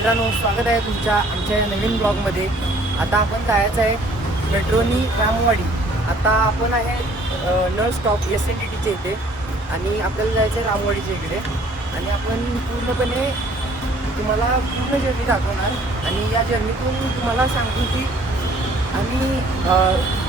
मित्रांनो, स्वागत आहे तुमच्या आमच्या नवीन ब्लॉगमध्ये. आता आपण जायचं आहे मेट्रोनी रामवाडी. आता आपण आहे नळ स्टॉप SNDTच्या इथे आणि आपल्याला जायचं आहे रामवाडीच्या इकडे. आणि आपण पूर्णपणे तुम्हाला पूर्ण जर्नी दाखवणार आणि या जर्नीतून तुम्हाला सांगू की आम्ही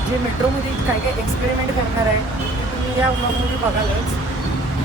जे मेट्रोमध्ये काय काय एक्सपेरिमेंट करणार आहे ते तुम्ही या ब्लॉगमध्ये बघालच.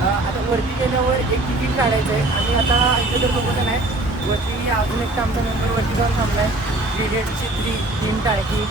आता वरती गेल्यावर एक तिकीट काढायचं आहे आणि आता इथे तर लोक नाही. वरती अजून एकटा आमचा मेंबर वरती जाऊन थांबला आहे, ग्रेडियंटची 3 टाळकी.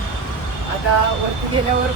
आता वरती गेल्यावर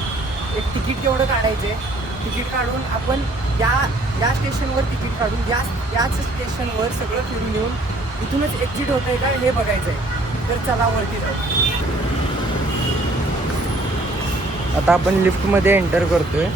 एक तिकीट तेवढं काढायचं आहे. तिकीट काढून आपण या स्टेशनवर तिकीट काढून याच स्टेशनवर सगळं फिरून येऊन इथूनच एक्झिट होतं आहे का हे बघायचं आहे. तर चला वरती जाऊ. आता आपण लिफ्टमध्ये एंटर करतोय.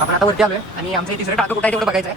आपण आता वरती आलोय आणि आमचं तिसरं टाकं कुठं आहे तेवढं बघायचं आहे.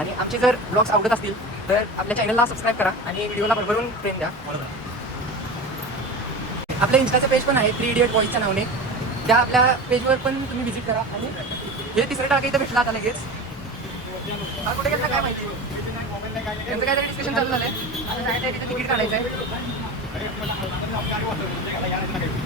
आणि आमचे जर ब्लॉग्स आवडत असतील तर आपल्या चॅनलला सबस्क्राईब करा आणि व्हिडिओला भरभरून प्रेम द्या. आपल्या इंस्टाचं पेज पण आहे 3 Idiot Boys नावाने. त्या आपल्या पेजवर पण तुम्ही व्हिजिट करा. आणि हे तिसरं टाकं इथं भेटला आता लगेच. कुठे गेलं काय माहिती, त्यांचं काहीतरी डिस्कशन चालू झालंय. आता जायचं आहे तिथं तिकीट काढायचं आहे.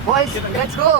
Boys let's go.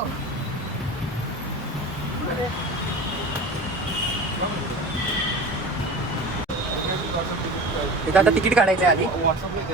इथं आता तिकीट काढायचं आहे. आधी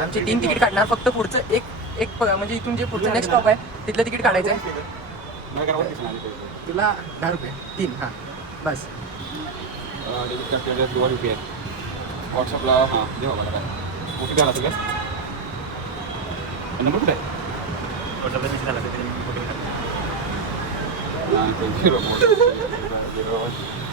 आमचे 3 तिकीट काढणार. फक्त पुढचं एक म्हणजे इथून जे पुढचं नेक्स्ट स्टॉप आहे तिथलं तिकीट काढायचं आहे. तुला 10 रुपये 3. हां बस. व्हॉट्सअपला हां देवा मला काय कुठे घाला तुला नंबर कुठे आहे व्हॉट्सअपला दिसला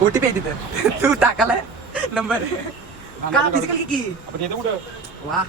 OTP आहे तिथं. तू टाकालाय नंबर का फिजिकल की आपण येतो कुठं वा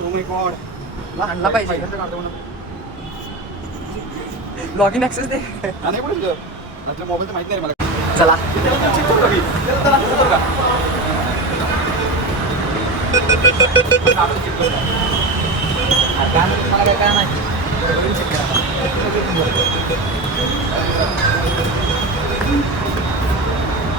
ओ माय गॉड आणला पाहिजे. लॉग इन ॲक्सेस दे. नाही कुठे आपल्या मोबाईल तर माहिती नाही मला. चला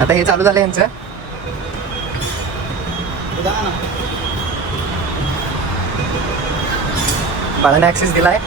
आता हे चालू झालं यांचं. बाळाने ॲक्सेस दिलाय.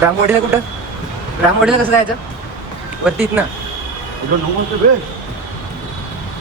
रामवाडीला कुठं? रामवाडीला कसं जायचं? वरती इथनं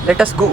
लेट अस गो.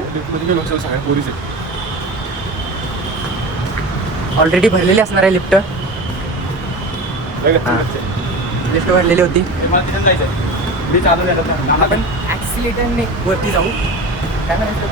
ऑलरेडी भरलेली असणार आहे लिफ्ट. लिफ्ट भरलेली होती. आपण ॲक्सिलेटरने वरती जाऊ. काय म्हणायचं?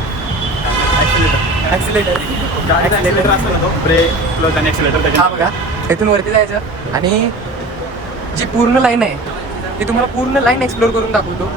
हा बघा, इथून वरती जायचं आणि जी पूर्ण लाईन आहे ती तुम्हाला पूर्ण लाईन एक्सप्लोर करून दाखवतो.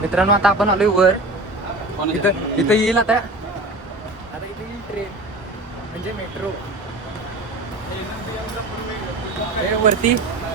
मित्रांनो, आता आपण आलोय वर. इथं येईल आता इथे येईल ट्रेन म्हणजे मेट्रो.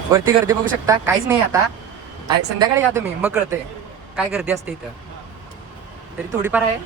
वरती गर्दी बघू शकता. काहीच नाही आता. संध्याकाळी या तुम्ही, मग कळतंय काय गर्दी असते इथं. तरी थोडीफार आहे.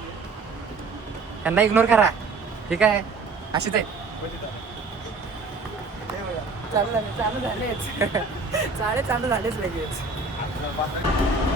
त्यांना इग्नोर करा. ठीक आहे, अशीच आहे. चालू झालेच लगेच.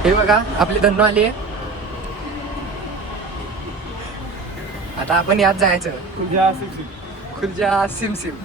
हे बघा, आपली धन्नो आली आहे. आता आपण यात जायचं. खुर्जा सिमसिम.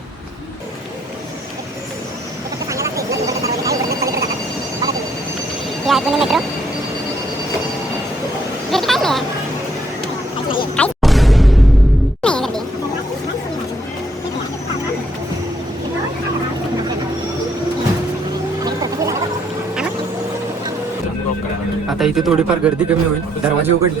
आता इथे थोडीफार गर्दी कमी होईल. दरवाजे उघडले.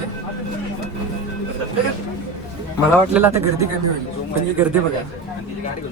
मला वाटलेलं आता गर्दी कमी होईल, पण ही गर्दी बघा,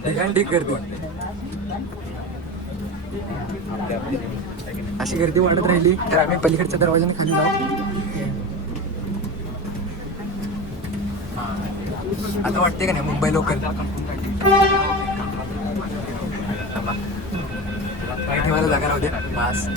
ढिगांढिग गर्दी. अशी गर्दी वाढत राहिली तर आम्ही पलीकडच्या दरवाजाने खाली जाऊ. आता वाटते का नाही मुंबई लोकल. ठेवायला जागा राहू दे बस.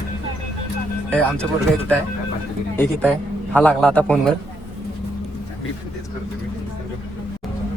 हे आमचं पोरगं एक इथं आहे, एक इथं आहे. हा लागला आता फोनवर.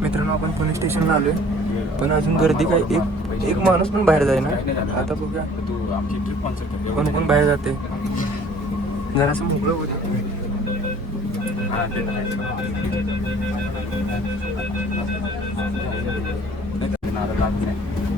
मित्रांनो आपण पुणे स्टेशनला आलोय, पण अजून गर्दी काय एक माणूस पण बाहेर जाय ना. आता बघूया कोण कोण बाहेर जाते. जरासं मोकळं होते.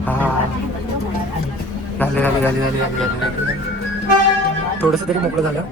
हा झाले. थोडंसं तरी मोकळं झालं.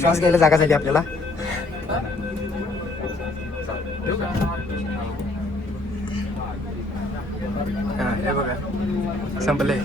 श्वास घ्यायला जागा झाली आपल्याला. हा हे बघा संपलंय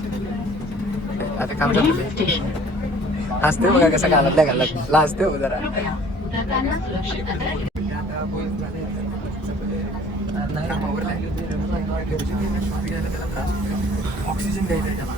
आता काम संपलंय. हसते बघा कसं घालतल्या घालत लाजते हो जरा. ऑक्सिजन द्यायचं आहे त्याला.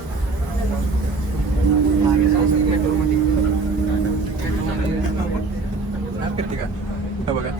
बघा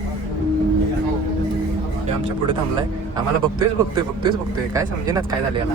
हे आमच्या पुढे थांबलाय. आम्हाला बघतोय काय समजेनाच काय झालं याला.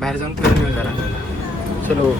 बाहेर जाऊन फिरून येऊन जरा. चलो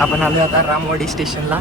आपण आलो आता रामवाडी स्टेशनला.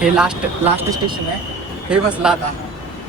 हे लास्ट स्टेशन आहे. हे बसला आता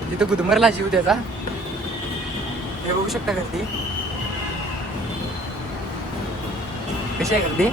तिथं गुदमरला जीव त्याचा. हे बघू शकता गर्दी कशी आहे गर्दी.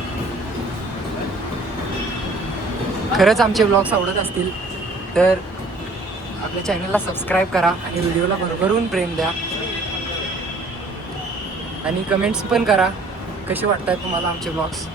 खरंच आमचे ब्लॉग्स आवडत असतील तर आपल्या चॅनलला सबस्क्राईब करा आणि व्हिडिओला भरभरून प्रेम द्या आणि कमेंट्स पण करा कसे वाटतात तुम्हाला आमचे ब्लॉग्स.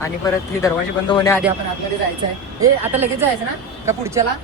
आणि परत हे दरवाजे बंद होण्याआधी आपण आतमध्ये जायचं आहे. हे आता लगेच जायचं ना का पुढच्याला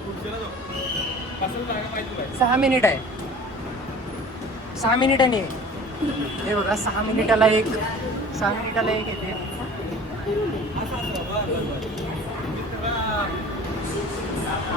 6 मिनिट आहे. 6 मिनिटांनी हे बघा 6 मिनिटाला एक येते.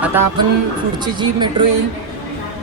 आता आपण पुढची जी मेट्रो येईल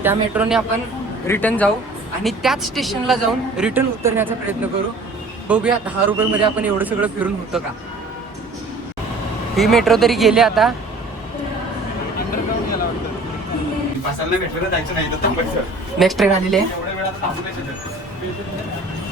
त्या मेट्रोने आपण रिटर्न जाऊ आणि त्याच स्टेशनला जाऊन रिटर्न उतरण्याचा प्रयत्न करू. बघूया 10 रुपयामध्ये आपण एवढं सगळं फिरून होतं का. ही मेट्रो तरी गेली आता. नेक्स्ट ट्रेन आलेली आहे.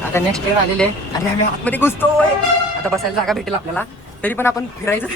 आता नेक्स्ट ट्रेन आलेली आहे आणि आम्ही आतमध्ये घुसतोय. आता बसायला जागा भेटेल आपल्याला तरी पण आपण फिरायचं.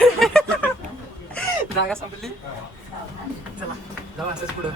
जागा संपली. चला जाऊ असंच पुढं.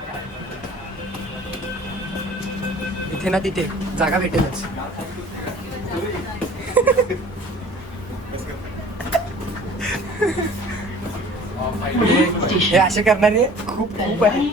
इथे ना तिथे जागा भेटेलच. हे असे करणारे खूप आहे.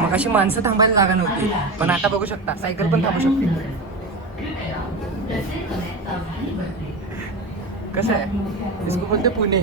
मग अशी माणसं थांबायला जागा नव्हती पण आता बघू शकता सायकल पण थांबू शकते. कसं आहे इसको बोलते पुणे.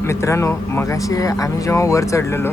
मित्रांनो मगाशी आम्ही जेव्हा वर चढलेलो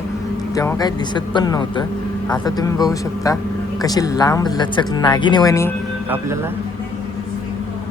तेव्हा काही दिसत पण नव्हतं. आता तुम्ही बघू शकता कशी लांब लचक नागिनीवाणी आपल्याला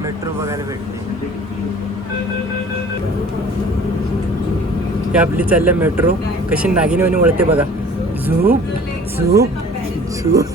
मेट्रो बघायला भेटते. ही आपली चालल्या मेट्रो कशी नागिनीवाणी वळते बघा. झूप झूप झूप.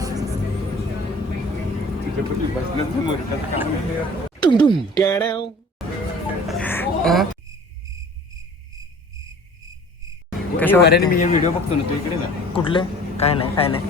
कसं वाटतं? मी व्हिडिओ बघतो ना तू इकडे जा. कुठले काय नाही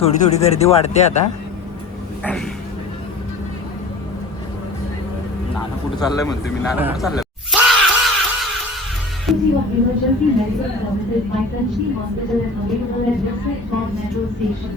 थोडी गर्दी वाढते आता. नाना कुठे चाललंय म्हणते मी. नाना कुठे चाललंय. Emergency medical services by Sanchi Hospital is available at District Road Metro Station.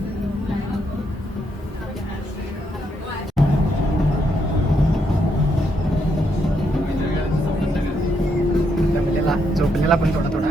झोपलेला पण थोडा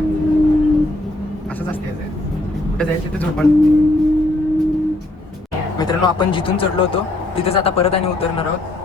असंच असते. कुठे जायचं तिथे झोपण. मित्रांनो आपण जिथून चढलो होतो तिथेच आता परत आणि उतरणार आहोत.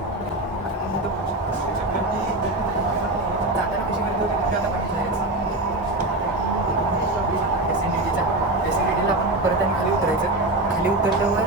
परत आणि खाली उतरायचं. खाली उतरल्यावर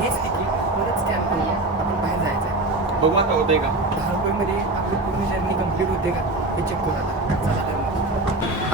हेच तिकीट परत स्कॅन करून आपण बाहेर जायचं आहे. बघू आता होतंय का. 10 रुपयामध्ये आपली पूर्ण जर्नी कम्प्लीट होते का हे चेक करू आता. चला तर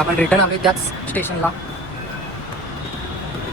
आपण रिटर्न आलो त्याच स्टेशनला.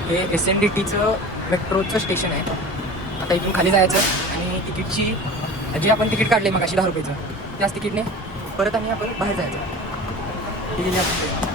हे SNDTचं मेट्रोचं स्टेशन आहे. आता इथून खाली जायचं आणि तिकीटची जे आपण तिकीट काढले मग 10 रुपयाचं त्याच तिकीटने परत आणि आपण बाहेर जायचं. हे गेले आपण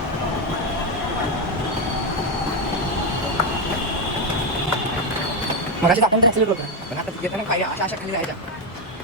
मग अशी आपण ॲक्सिलेट होतो पण आता येताना खाली अशा खाली जायच्या.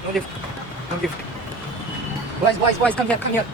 No lift no lift. Boys come here.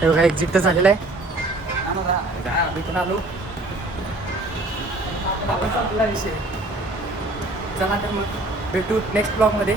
हे बघा एक्झिट तर झालेलं आहे. भेटून आलो आपण संपला विषय. चला तर मग भेटू नेक्स्ट ब्लॉगमध्ये.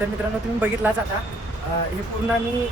तर मित्रांनो तुम्ही बघितलाच आता हे पूर्ण आम्ही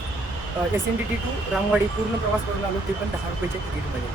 SNDT टू रामवाडी पूर्ण प्रवास करून आलो, ते पण 10 रुपयाच्या तिकीटमध्ये.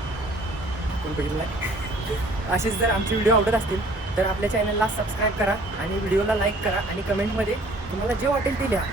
कोण बघितलं नाही. असेच जर आमचे व्हिडिओ आवडत असतील तर आपल्या चॅनलला सबस्क्राईब करा आणि व्हिडिओला लाईक करा आणि कमेंटमध्ये तुम्हाला जे वाटेल ते लिहा.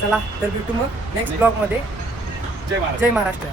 चला तर भेटू मग नेक्स्ट ब्लॉगमध्ये. जय महाराज. जय महाराष्ट्र.